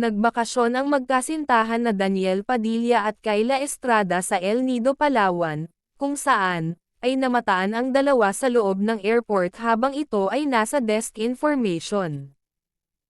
Nagbakasyon ang magkasintahan na Daniel Padilla at Kyla Estrada sa El Nido, Palawan, kung saan, ay namataan ang dalawa sa loob ng airport habang ito ay nasa desk information.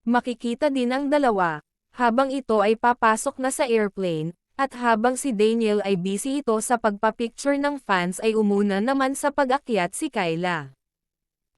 Makikita din ang dalawa, habang ito ay papasok na sa airplane, at habang si Daniel ay busy ito sa pagpapicture ng fans ay umuna naman sa pag-akyat si Kyla.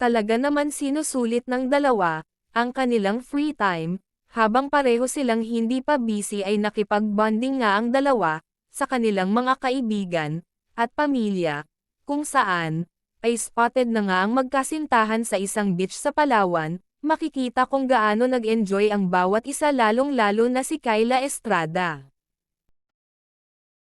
Talaga naman sinusulit ng dalawa, ang kanilang free time, habang pareho silang hindi pa busy ay nakipag-bonding nga ang dalawa, sa kanilang mga kaibigan, at pamilya, kung saan, ay spotted na nga ang magkasintahan sa isang beach sa Palawan, makikita kung gaano nag-enjoy ang bawat isa lalong-lalo na si Kyla Estrada.